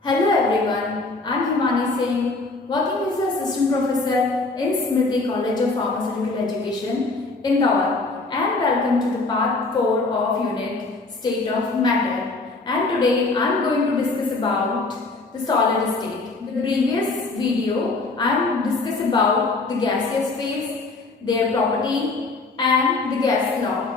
Hello everyone, I am Himani Singh, working as an assistant professor in Smriti College of Pharmaceutical Education, Indore, and welcome to the part 4 of unit State of Matter. And today I am going to discuss about the solid state. In the previous video, I am discuss about the gaseous phase, their property, and the gas law.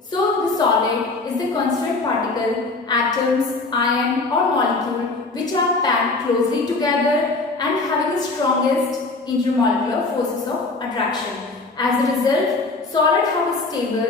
So, the solid is the constant particle, atoms, ion or molecule which are packed closely together and having the strongest intermolecular forces of attraction. As a result, solid have a stable,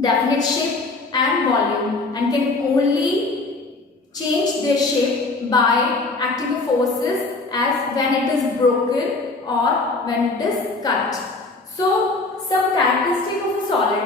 definite shape and volume and can only change their shape by active forces as when it is broken or when it is cut. So, some characteristic of a solid.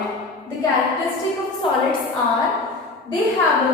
The characteristic of solids are they have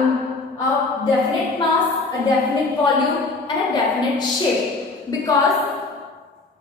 a definite mass, a definite volume and a definite shape because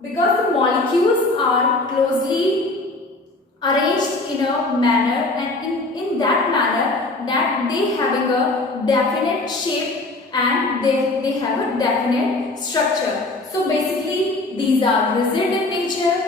the molecules are closely arranged in a manner and in that manner that they having a definite shape and they have a definite structure. So basically these are rigid in nature.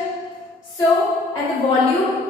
So and the volume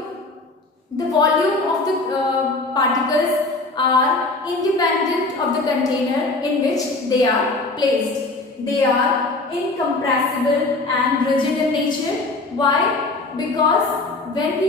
of the particles are independent of the container in which they are placed. They are incompressible and rigid in nature. Why? Because when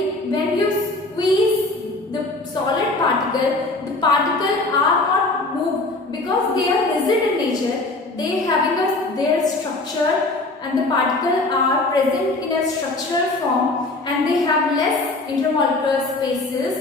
you squeeze the solid particle, the particle are not moved because they are rigid in nature. They having their structure and the particles are present in a structural form and they have less intermolecular spaces.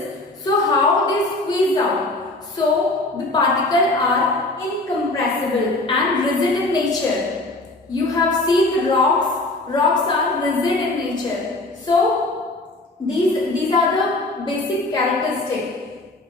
So how they squeeze out? So the particles are incompressible and rigid in nature. You have seen the rocks. Rocks are rigid in nature. So these are the basic characteristics.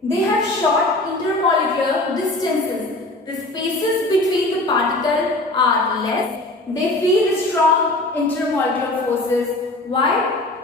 They have short intermolecular distances. The spaces between the particles are less. They feel strong intermolecular forces. Why?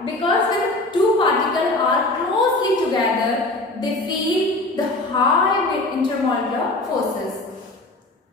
Because when two particles are closely together, they feel the high intermolecular forces.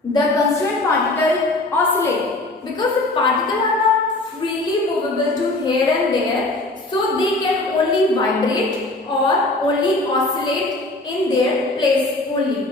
The constrained particle oscillate because the particles are not freely movable to here and there, so they can only vibrate or only oscillate in their place only.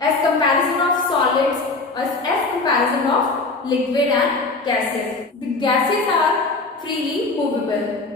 As comparison of solids, as comparison of liquid and gases. The gases are freely movable.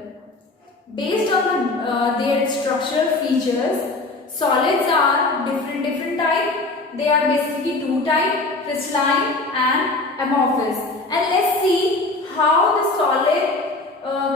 Based on their structural features, solids are different type. They are basically two type, crystalline and amorphous. And let's see how the solid,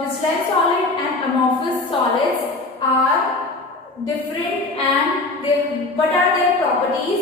crystalline solid and amorphous solids are different and what are their properties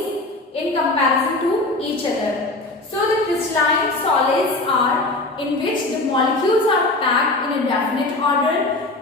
in comparison to each other. So the crystalline solids are in which the molecules are packed in a definite order,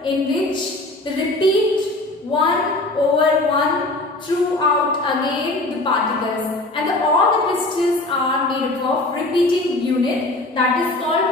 in which they repeat one over one throughout again the particles, and all the crystals are made up of repeating unit, that is called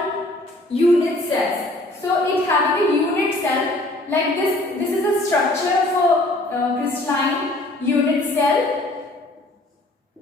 unit cells. So it having a unit cell like this. This is a structure for crystalline unit cell.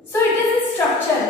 So it is a structure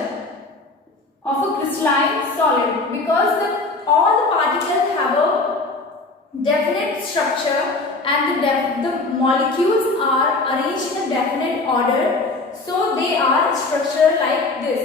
of a crystalline solid because all the particles have a definite structure and the molecules are arranged in a definite order. So they are structured like this.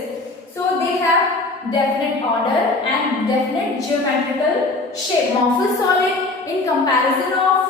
So they have definite order and definite geometrical shape. Amorphous solid in comparison of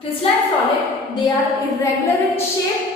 crystalline solid, they are irregular in shape.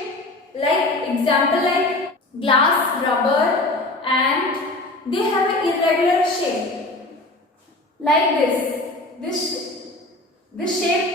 Like example like glass, rubber, and they have an irregular shape like this shape.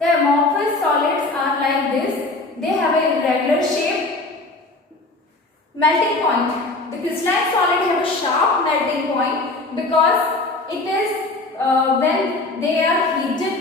The amorphous solids are like this. They have an irregular shape. Melting point. The crystalline solid have a sharp melting point because it is when they are heated.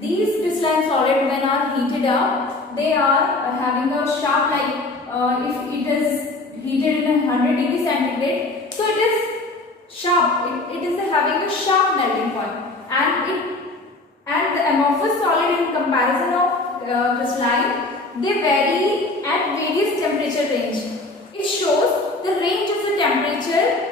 These crystalline solids when are heated up, they are having a sharp, like if it is heated in 100 degrees centigrade, so it is sharp. It is having a sharp melting point, and the amorphous solid in comparison of crystalline, they vary at various temperature range. It shows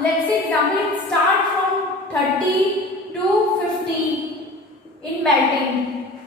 let's say example, it starts from 30 to 50 in melting.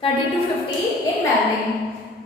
30 to 50 in melting.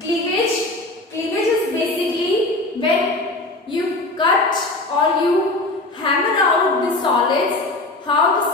Cleavage is basically when you cut or you hammer out the solids, how the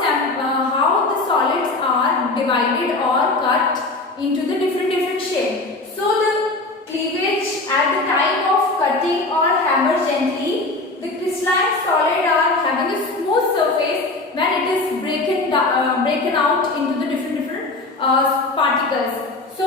solids are divided or cut into the different shape. So the cleavage at the time of cutting or hammer gently, the crystalline solid are having a smooth surface when it is breaken out into the different particles. So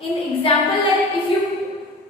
in example, like if you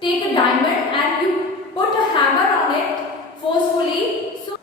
take a diamond and you put a hammer on it forcefully, so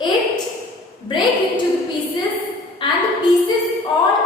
it break into the pieces, and the pieces all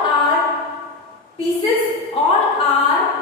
are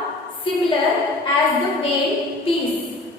similar as the main piece,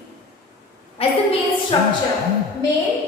as the main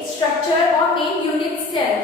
structure or main unit cell.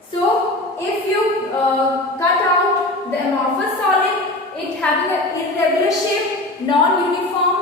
So if you cut out the amorphous solid, it having an irregular shape, non-uniform,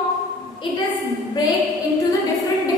it is break into the different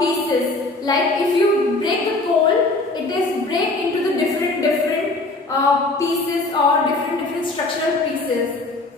pieces. Like if you break the coal, it is break into the different pieces or different structural pieces.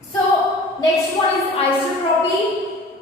So next one is isotropy.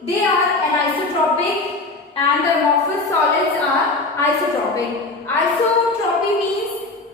They are anisotropic and the amorphous solids are isotropic. Isotropy means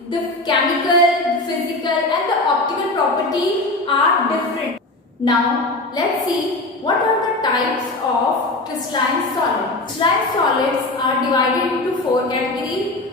the chemical, the physical and the optical property are different. Now let's see what are the types of crystalline solids. Crystalline solids are divided into 4 categories.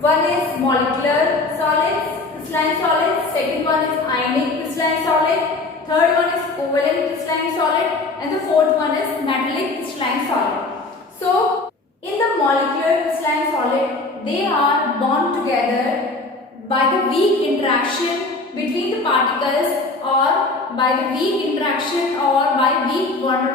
One is molecular solids, crystalline solids. Second one is ionic crystalline solid. Third one is covalent crystalline solid. And the fourth one is metallic crystalline solid. So in the molecular crystalline solid, they are bound together by the weak interaction between the particles or by the weak interaction or by weak van der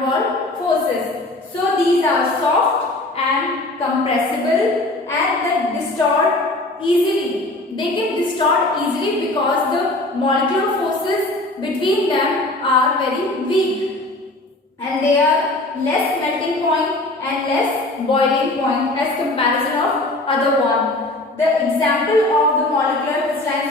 Waals forces. So these are soft and compressible and they distort easily. They can distort easily because the molecular forces between them are very weak, and they are less melting point and less boiling point as comparison of other one. The example of the molecular crystalline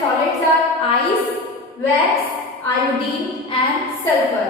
solids are ice, wax, iodine and sulfur.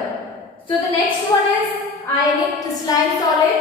So the next one is ionic crystalline solid.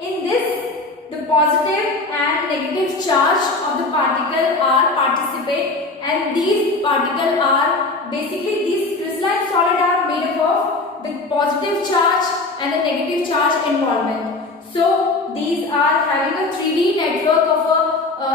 In this, the positive and negative charge of the particle are participate, and these particles are basically these crystalline solid are made up of the positive charge and the negative charge involvement. So these are having a 3D network of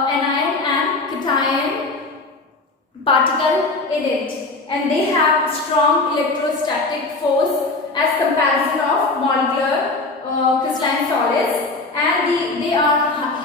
anion and cation particle in it, and they have strong electrostatic force as comparison of molecular crystalline solids, and they are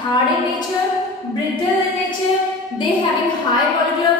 hard in nature, brittle in nature, they having high molecular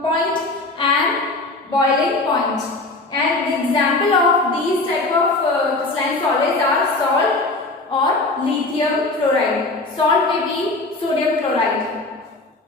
point and boiling point. And the example of these type of crystalline solids are salt or lithium chloride. Salt may be sodium chloride.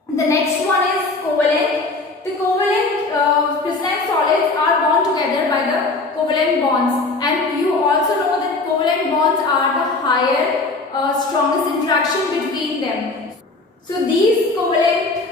The next one is covalent. The covalent crystalline solids are bound together by the covalent bonds, and you also know that covalent bonds are the higher strongest interaction between them. So these covalent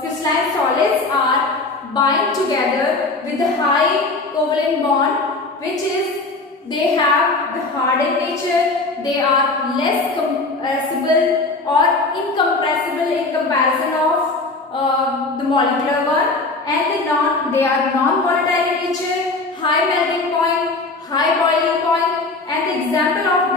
crystalline solids are bind together with the high covalent bond, which is they have the hard in nature, they are less compressible or incompressible in comparison of the molecular one, and they are non-volatile in nature, high melting point, high boiling point, and the example of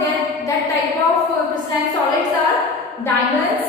that type of crystalline solids are diamonds.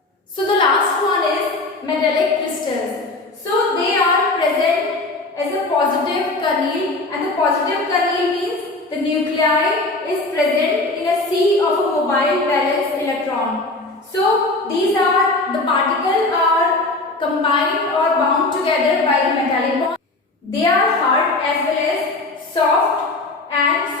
So the last one is metallic crystals. So they are present as a positive kernel, and the positive kernel means the nuclei is present in a sea of a mobile valence electron. So these are the particles are combined or bound together by the metallic bond. They are hard as well as soft, and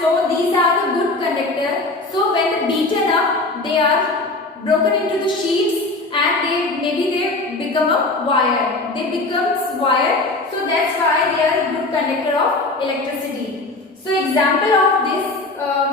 so these are the good conductor. So when beaten up, they are broken into the sheets, and they become a wire. They becomes wire. So that's why they are good conductor of electricity. So example of this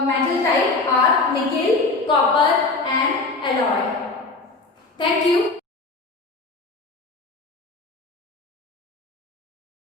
metal type are nickel, copper and alloy. Thank you.